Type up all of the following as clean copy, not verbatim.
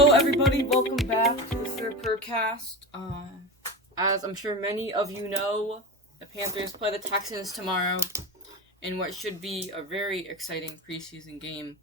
Hello, everybody. Welcome back to the Purrcast. As I'm sure many of you know, the Panthers play the Texans tomorrow in what should be a very exciting preseason game.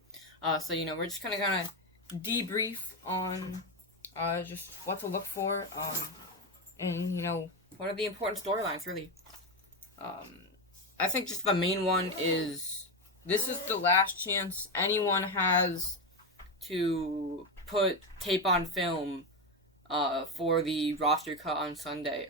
So we're just kind of gonna debrief on just what to look for, and what are the important storylines really. I think just the main one is this is the last chance anyone has to put tape on film for the roster cut on Sunday,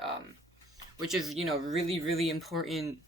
which is, really, really important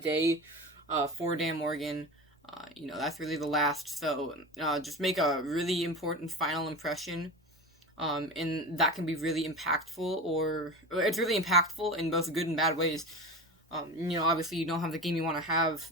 day for Dan Morgan. That's really the last, so just make a really important final impression, and that can be really impactful, or it's really impactful in both good and bad ways. Obviously you don't have the game you want to have,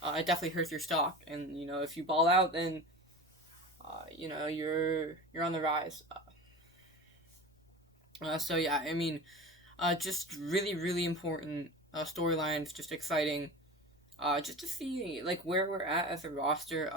it definitely hurts your stock, and if you ball out, then you're on the rise. Just really, really important storylines, just exciting, just to see where we're at as a roster.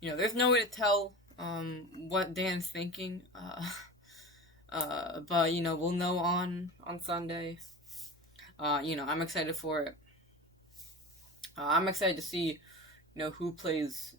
There's no way to tell what Dan's thinking, but we'll know on Sunday. I'm excited for it. I'm excited to see, who plays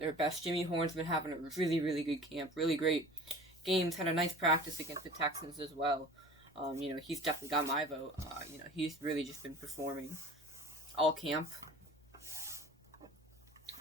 their best. Jimmy Horn's been having a really, really good camp, really great games. Had a nice practice against the Texans as well. He's definitely got my vote. He's really just been performing all camp.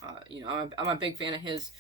I'm a big fan of his.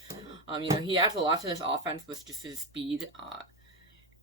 He adds a lot to this offense with just his speed,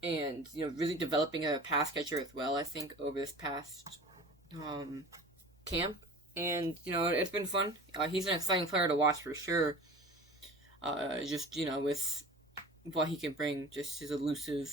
and really developing a pass catcher as well. I think over this past camp. And, it's been fun. He's an exciting player to watch for sure. With what he can bring, just his elusive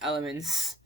elements.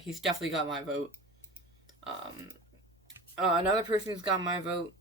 He's definitely got my vote. Another person who's got my vote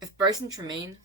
is Bryson Tremaine.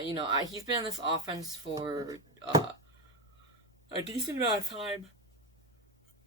He's been in this offense for a decent amount of time.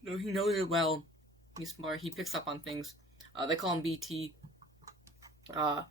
He knows it well. He's smart. He picks up on things. They call him BT. Or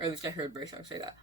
at least I heard Bryson say that.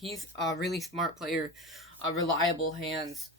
He's a really smart player. Reliable hands.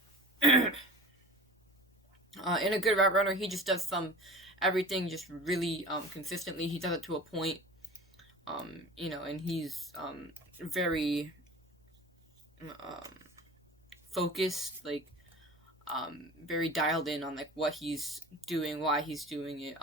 And a good route runner. He just does everything just really consistently. He does it to a point. And he's very focused, very dialed in on what he's doing, why he's doing it,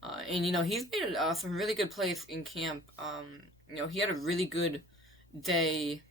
and he's made some really good plays in camp. He had a really good day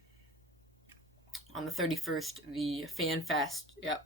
on the 31st, the Fan Fest. Yep.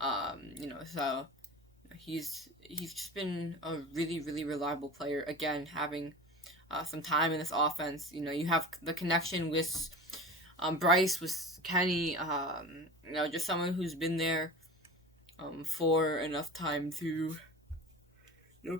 So he's just been a really, really reliable player. Again, having some time in this offense. You have the connection with Bryce, with Kenny, just someone who's been there for enough time to,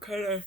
kind of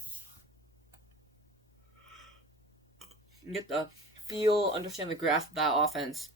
get the feel, understand the grasp of that offense.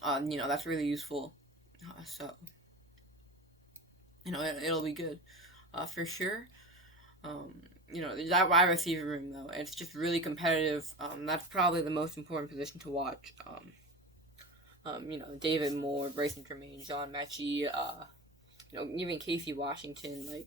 That's really useful. It'll be good, for sure. That wide receiver room, though, it's just really competitive. That's probably the most important position to watch. David Moore, Bryson Tremaine, John Mechie, even Casey Washington,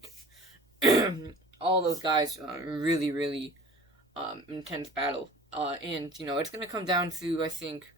all those guys, really, really intense battle. And it's going to come down to, I think,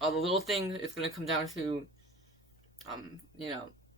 all the little things. It's going to come down to,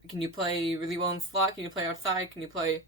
can you play really well in the slot? Can you play outside? Can you play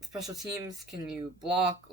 special teams? Can you block?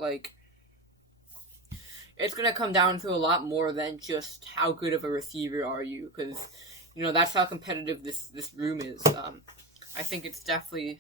It's going to come down to a lot more than just how good of a receiver are you, because, that's how competitive this room is. I think it's definitely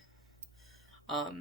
a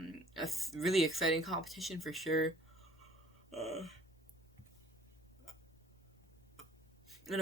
really exciting competition for sure.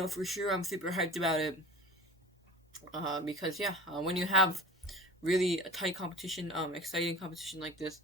For sure I'm super hyped about it, because, when you have really a tight competition, exciting competition like this,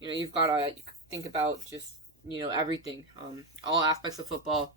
you've got to think about just, everything, all aspects of football,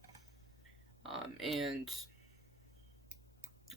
and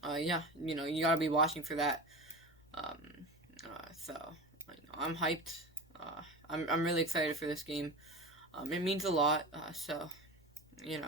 yeah, you gotta be watching for that. Um, I'm hyped. I'm really excited for this game. It means a lot.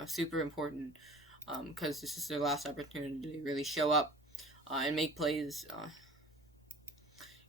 Super important. Because this is their last opportunity to really show up and make plays.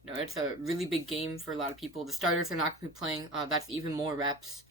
It's a really big game for a lot of people. The starters are not going to be playing. That's even more reps.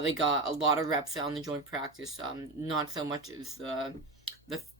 They got a lot of reps on the joint practice. Not so much as the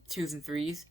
twos and threes.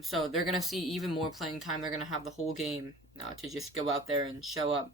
So they're going to see even more playing time. They're going to have the whole game to just go out there and show up,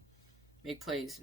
make plays.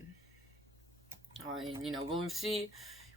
We'll see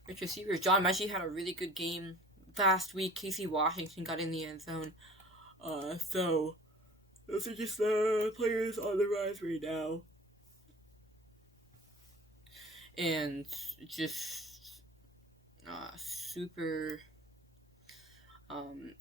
which receivers. John Mechie had a really good game last week. Casey Washington got in the end zone. So those are just the players on the rise right now. And just super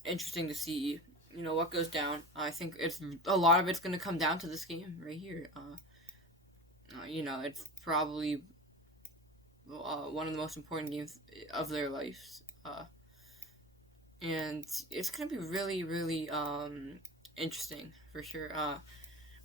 interesting to see, what goes down. I think a lot of it's going to come down to this game right here. It's probably one of the most important games of their lives. And it's going to be really, really interesting for sure.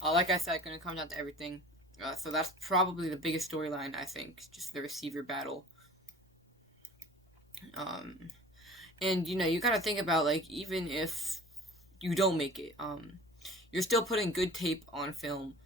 Like I said, going to come down to everything. So that's probably the biggest storyline, I think, just the receiver battle. And you got to think about, like, even if you don't make it, you're still putting good tape on film,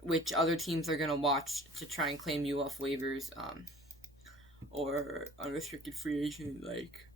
which other teams are going to watch to try and claim you off waivers, or unrestricted free agent, like.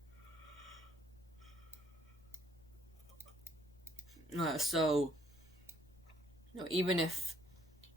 Even if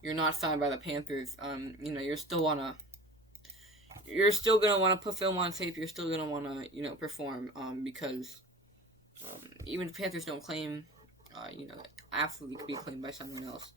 you're not signed by the Panthers, you're still gonna wanna put film on tape. You're still gonna wanna, perform, because, even if the Panthers don't claim, absolutely could be claimed by someone else.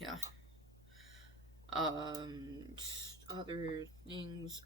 Yeah. Other things,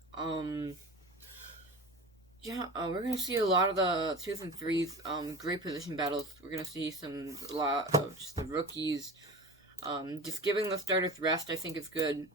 we're gonna see a lot of the twos and threes, great position battles. We're gonna see a lot of just the rookies, just giving the starters rest. I think is good.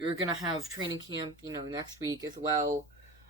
We're gonna have training camp, next week as well.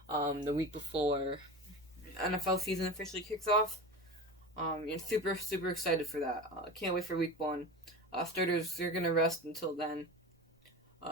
The week before NFL season officially kicks off. And super, super excited for that. Can't wait for week 1. Starters, they're gonna rest until then.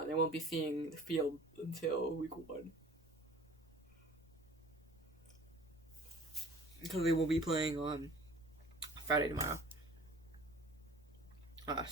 They won't be seeing the field until week 1. Because they will be playing on Friday tomorrow. They're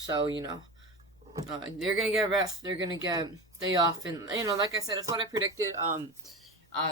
going to get rest. They're going to get day off. And, like I said, it's what I predicted.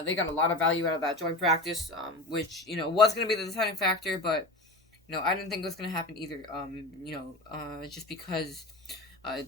They got a lot of value out of that joint practice, which, was going to be the deciding factor. But, I didn't think it was going to happen either. Just because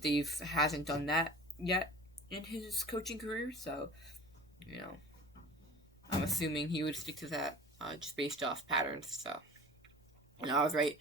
Dave hasn't done that yet in his coaching career. So, I'm assuming he would stick to that. Just based off patterns, so I was right,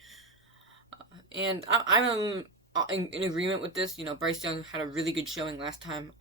and I'm in agreement with this. Bryce Young had a really good showing last time,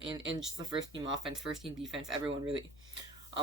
in just the first team offense, first team defense. Everyone really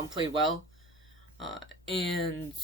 played well, and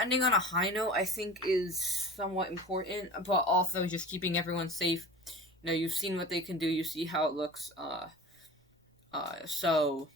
ending on a high note, I think is somewhat important, but also just keeping everyone safe. You've seen what they can do. You see how it looks. So.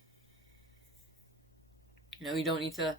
You don't need to,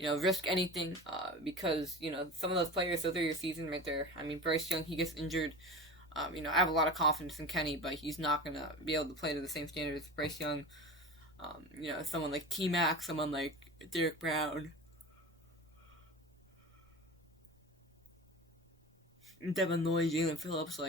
risk anything, because, some of those players, those are your season right there. I mean, Bryce Young, he gets injured. I have a lot of confidence in Kenny, but he's not going to be able to play to the same standard as Bryce Young. Someone like T-Mac, someone like Derek Brown, Devin Lloyd, Jalen Phillips,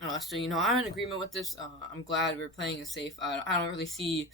I'm in agreement with this. I'm glad we're playing it safe. I don't really see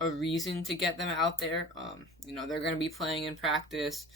a reason to get them out there. They're going to be playing in practice,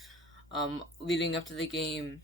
leading up to the game,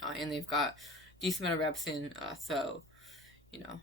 and they've got decent amount of reps in.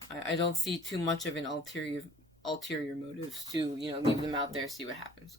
I don't see too much of an ulterior motives to leave them out there, see what happens,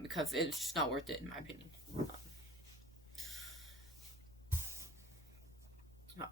because it's just not worth it in my opinion.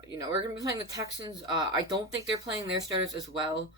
We're going to be playing the Texans. I don't think they're playing their starters as well.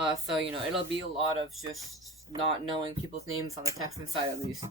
It'll be a lot of just not knowing people's names on the Texans side at least.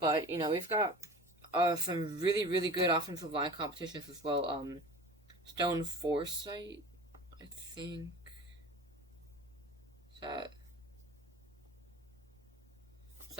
But we've got some really, really good offensive line competitions as well. Stone Forsythe, I think.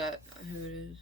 that who it is?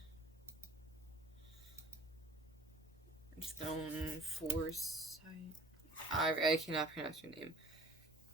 Stone Force. I cannot pronounce your name.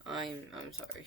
I'm sorry.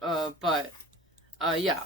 But yeah.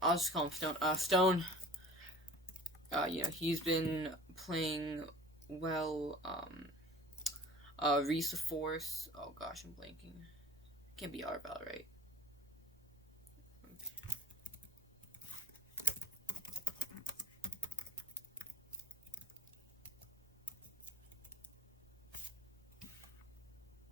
I'll just call him Stone. Stone. He's been playing well. Reese the Force. Oh gosh, I'm blanking. Can't be Arval, right?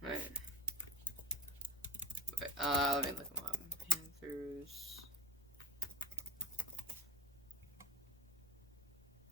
Right. Let me look them up. Panthers.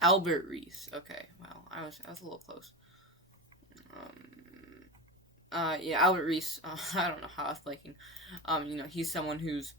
Albert Reese. Okay, well, I was a little close. Yeah, Albert Reese. I don't know how I was blanking. He's someone who's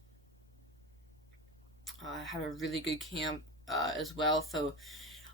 had a really good camp as well. So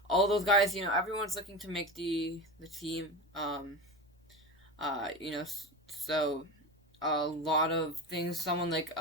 all those guys, everyone's looking to make the team. So a lot of things. Someone like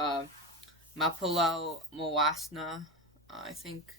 Mapulau Mawasna, I think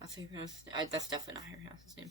that's how you pronounce his name. That's definitely not how you pronounce his name.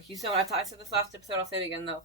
He's someone. I said this last episode. I'll say it again though.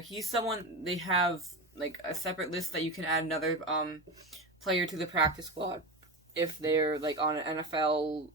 He's someone they have like a separate list that you can add another player to the practice squad if they're like on an NFL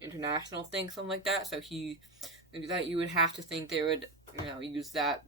international thing, something like that. So that you would have to think they would use that.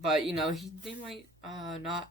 But they might not.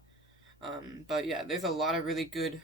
But yeah, there's a lot of really good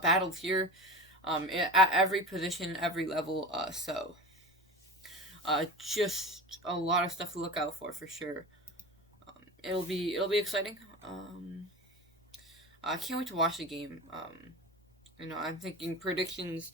battles here at every position, every level. Just a lot of stuff to look out for sure. It'll be exciting. I can't wait to watch the game. I'm thinking predictions.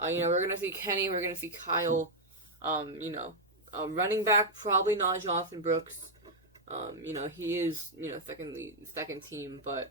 We're gonna see Kenny. We're gonna see Kyle. Running back probably not Jonathan Brooks. He is second team, but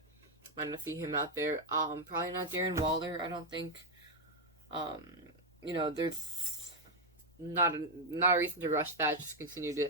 I'm gonna see him out there. Probably not Darren Waller. I don't think. There's not a reason to rush that. Just continue to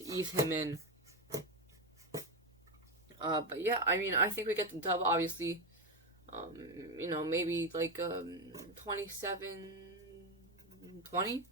ease him in. But yeah, I think we get the dub, obviously. Maybe like 27-20.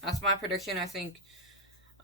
That's my prediction. I think,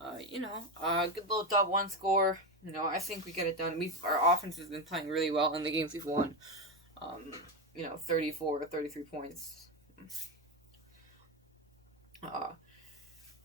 good little dub, one score. I think we get it done. Our offense has been playing really well in the games we've won. 34 or 33 points.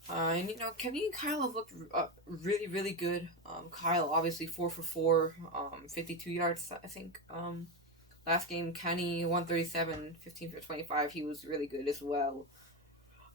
Kenny and Kyle have looked really, really good. Kyle, obviously, 4 for 4, 52 yards, I think. Last game, Kenny, 137, 15 for 25. He was really good as well.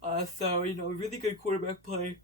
Really good quarterback play.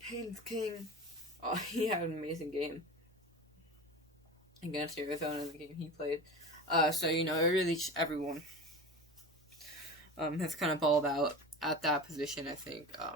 Haynes King, he had an amazing game against Arizona in the game he played. Really everyone has kind of balled out at that position, I think. I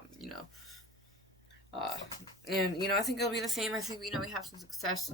think it'll be the same. I think, we have some success.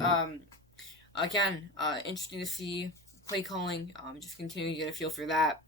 Again, interesting to see play calling. Just continue to get a feel for that.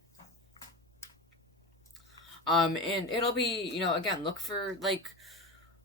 And it'll be, again, look for,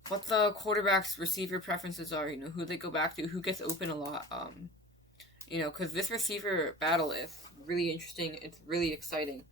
what the quarterback's receiver preferences are, who they go back to, who gets open a lot. Because this receiver battle is really interesting. It's really exciting.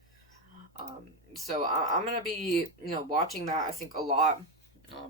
So I'm going to be, watching that, I think, a lot.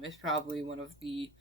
It's probably one of the,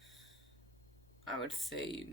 I would say,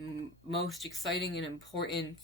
most exciting and important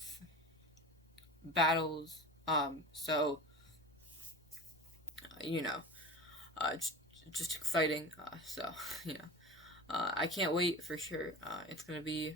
battles. It's just exciting. I can't wait for sure. It's going to be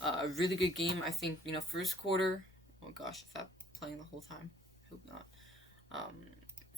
a really good game. I think, first quarter, oh gosh, is that playing the whole time? Hope not.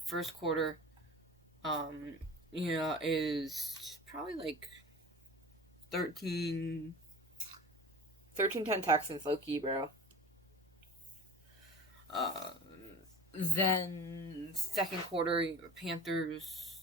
First quarter, is probably 13-10 Texans, low-key, bro. Then second quarter, Panthers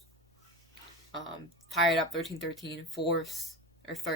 tie it up 13-13,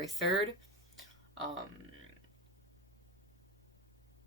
third.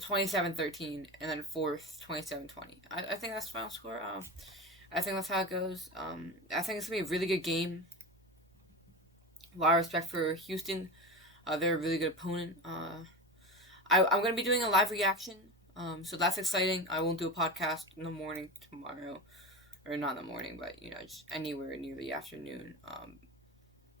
27-13, and then fourth, 27-20. I think that's the final score. I think that's how it goes. I think it's gonna be a really good game. A lot of respect for Houston. They're a really good opponent. I'm gonna be doing a live reaction. So that's exciting. I won't do a podcast in the morning tomorrow, or not in the morning, but just anywhere near the afternoon.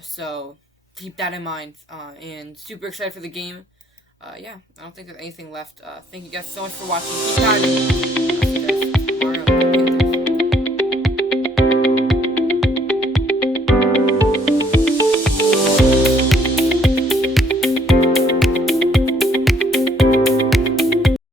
So keep that in mind. And super excited for the game. Yeah, I don't think there's anything left. Thank you guys so much for watching. Keep diving.